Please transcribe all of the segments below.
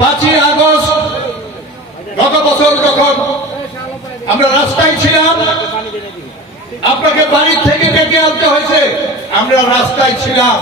5ই August গত বছর যখন আমরা রাস্তায় ছিলাম, আপনাকে বাড়ি থেকে ডেকে আনতে হয়েছে, আমরা রাস্তায় ছিলাম।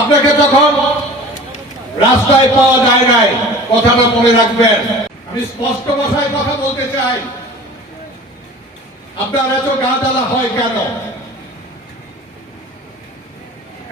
আপনাকে তখন রাস্তায় পাওয়া যায় নাই, কথাটা মনে রাখবেন। আমি স্পষ্ট ভাষায় কথা বলতে চাই, আপনার এত গা জ্বালা হয় কেন?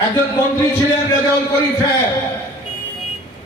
একজন মন্ত্রী ছিলেন রেজাউল করিম সাহেব,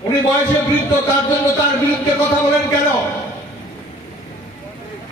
উনি বয়সে বৃদ্ধ, তার জন্য তার বিরুদ্ধে কথা বলেন কেন?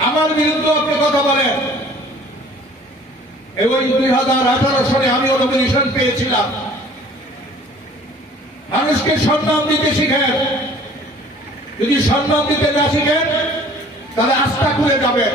আমার বিরুদ্ধে আপনি কথা বলেন। এবং 2018 সালে আমি নমিনেশন পেয়েছিলাম। মানুষকে সম্মান দিতে শিখেন, যদি সম্মান দিতে না শিখেন তাহলে আস্থা খুলে যাবে।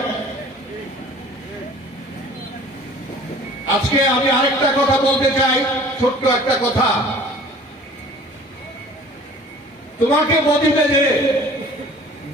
আজকে আমি আরেকটা কথা বলতে চাই, ছোট্ট একটা কথা। তোমাকে বদিতে যে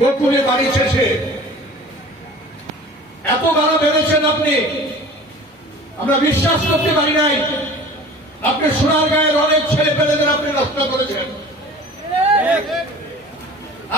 গোকুলে বাড়ি শেষে এত ভালো বেড়েছেন আপনি, আমরা বিশ্বাস করতে পারি নাই। আপনি সোনারগাঁয়ের অনেক ছেলে পেলেদের আপনি নষ্ট করেছেন।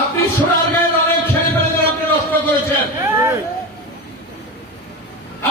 আপনি সোনারগাঁয়ের অনেক ছেলে পেলেদের আপনি নষ্ট করেছেন।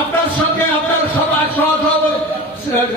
আপনার সঙ্গে আপনার সবাই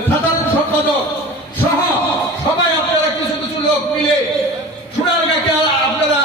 সাধারণ সম্পাদক সহ সবাই আপনারা কিছু কিছু লোক মিলে সোনারগাঁকে আপনারা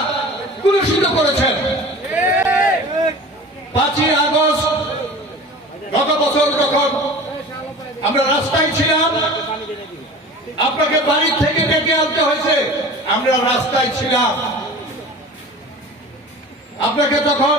কুলুষিত করেছেন। 5ই আগস্ট গত বছর যখন আমরা রাস্তায় ছিলাম, আপনাকে বাড়ি থেকে ডেকে আনতে হয়েছে, আমরা রাস্তায় ছিলাম। আপনাকে তখন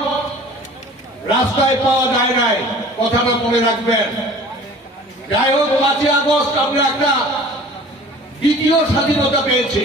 রাস্তায় পাওয়া যায় নাই, কথাটা মনে রাখবেন। যাই হোক, 5ই আগস্ট আমরা একটা দ্বিতীয় স্বাধীনতা পেয়েছি।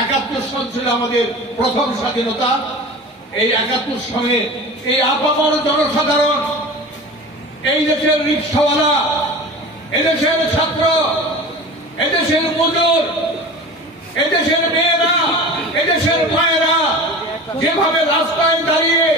71 সন ছিল আমাদের প্রথম স্বাধীনতা। এই 71 সনে এই আপামর জনসাধারণ, এই দেশের রিক্সাওয়ালা, এদেশের ছাত্র, এদেশের মজুর, এদেশের মেয়েরা, এদেশের মায়েরা যেভাবে রাস্তায় দাঁড়িয়ে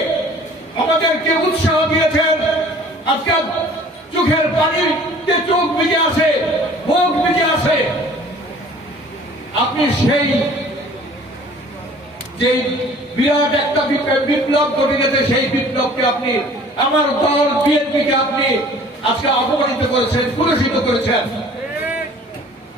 আমাদেরকে উৎসাহ দিয়েছেন, আজকে চোখের পানিতে চোখ ভিজে আসে, মুখ ভিজে আসে। আপনি সেই যে বিরাট একটা বিপ্লব ঘটে গেছে, সেই বিপ্লবকে আপনি, আমার দল বিএনপিকে আপনি আজকে অপমানিত করেছেন, কুলুষিত করেছেন।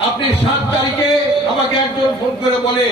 আপনি 7 তারিখে আমাকে একজন ফোন করে বলে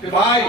যে ভাই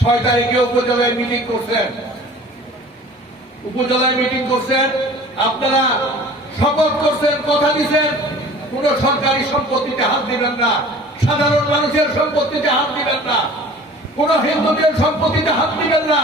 6 তারিখে উপজেলায় মিটিং করছেন, উপজেলায় মিটিং করছেন, আপনারা শপথ করছেন, কথা দিচ্ছেন কোন সরকারি সম্পত্তিতে হাত দিবেন না, সাধারণ মানুষের সম্পত্তিতে হাত দিবেন না, কোন হিন্দুদের সম্পত্তিতে হাত দিবেন না।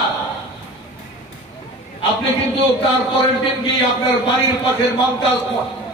আপনি কিন্তু তার পরের দিন গিয়ে আপনার বাড়ির পাশের মমতাজ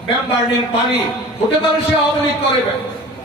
মেম্বারের বাড়ি, হতে পারে সে আওয়ামী লীগ করবেন,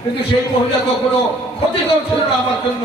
কিন্তু সেই মহিলা তো কোনো ক্ষতিকর ছিল না আমার জন্য।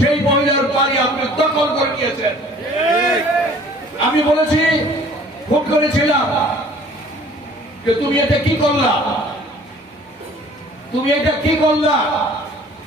সেই মহিলার বাড়ি আপনি দখল করে নিয়েছেন। আমি বলেছি, ফোন করেছিলাম যে তুমি এটা কি করলা, তুমি এটা কি করলা?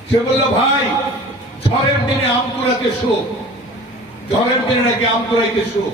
সে বলল ভাই, ঝড়ের দিনে আম কুড়াতে সুখ, ঝড়ের দিনে নাকি আম কুড়াইতে সুখ।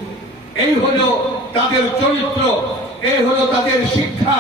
এই হলো তাদের চরিত্র, এই হলো তাদের শিক্ষা,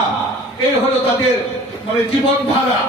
এই হলো তাদের মানে জীবনধারা।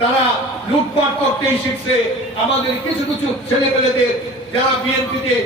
তারা লুটপাট করতেই শিখছে। আমাদের কিছু কিছু ছেলেপেলেদের যারা বিএনপিতে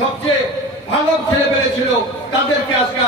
সবচেয়ে ভালো ছেলেপেলে ছিল, তাদেরকে আজকে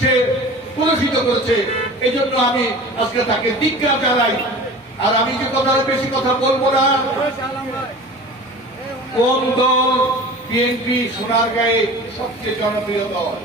সে কুলুষিত করেছে। এই জন্য আমি আজকে তাকে ধিক্কার জানাই। আর আমি যে কথা বেশি কথা বলবো না। কোন দল? বিএনপি সোনারগাঁয়ে সবচেয়ে জনপ্রিয় দল।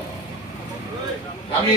আমি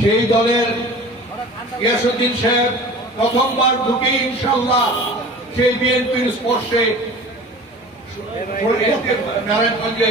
সেই দলের গিয়াসউদ্দিন সাহেব প্রথমবার ঢুকে ইনশাল্লাহ সেই বিএনপির স্পর্শে নারায়ণগঞ্জে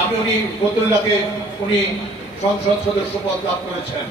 আমি উনি ফতুল্লাতে উনি সংসদ সদস্য পদ লাভ করেছেন।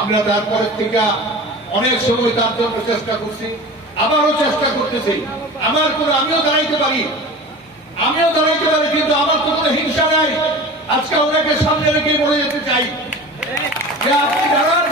আমরা তারপরের থেকে অনেক সময় তার জন্য চেষ্টা করছি, আবারও চেষ্টা করতেছি। আমিও দাঁড়াইতে পারি, কিন্তু আমার তো কোনো হিংসা নাই। আজকে ওনাকে সামনে রেখে বলে যেতে চাই যে আপনি দাঁড়ান,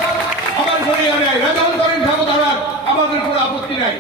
আমার ঘরে রেজাউল করিম সাহেব দাঁড়ান, আমাদের কোনো আপত্তি নাই।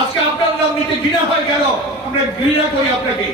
আজকে আপনার নাম নিতে ঘৃণা হয় কেন? আমরা ঘৃণা করি, আপনাকে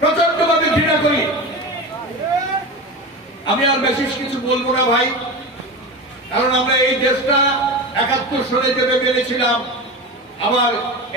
প্রচন্ড ভাবে ঘৃণা করি। আমি আর বেশি কিছু বলবো না ভাই, কারণ আমরা এই দেশটা 71 সালে যেভাবে বেড়েছিলাম আবার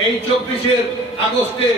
এই 24 আগস্টে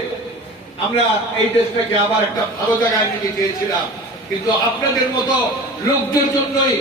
আমরা এই দেশটাকে আবার একটা ভালো জায়গায় নিতে চেয়েছিলাম, কিন্তু আপনাদের মতো লোকদের জন্যই,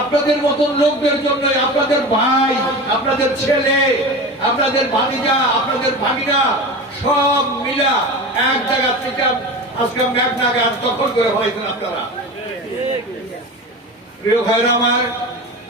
আপনাদের মতন লোকদের জন্যই, আপনাদের ভাই, আপনাদের ছেলে, আপনাদের ভাতিজা, আপনাদের ভাগিনা সব মিলা এক জায়গা থেকে আজকে মেঘনাকে আজ দখল করে ফেলাইছেন আপনারা। প্রিয় ভাইরা আমার,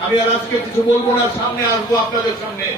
আমি আর আজকে কিছু বলবো না, সামনে আসবো আপনাদের সামনে।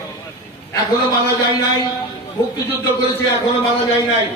এখনো মারা যায় নাই, মুক্তিযুদ্ধ করেছে, এখনো মারা যায় নাই।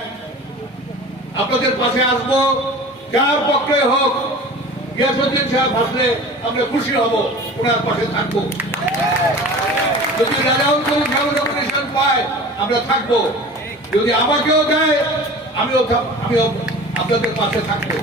আপনাদের পাশে আসবো, যার পক্ষে হোক। গিয়াসউদ্দিন সাহেব আসলে আমরা খুশি হব, ওনার পাশে থাকবো। যদি রাজাউল করিম সাহেব নমিনেশন পায় আমরা থাকবো, যদি আমাকেও দেয় আমিও আপনাদের পাশে থাকবো।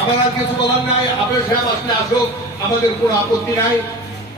আমার আর কিছু বলার নাই। আবেদ সাহেব আসলে আসুক, আমাদের কোনো আপত্তি নাই।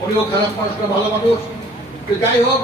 উনিও খারাপ মানুষ না, ভালো মানুষ। যাই হোক,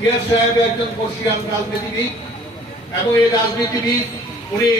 গিয়াস সাহেব একজন বর্ষিয়ান রাজনীতিবিদ এবং এই রাজনীতিবিদ উনি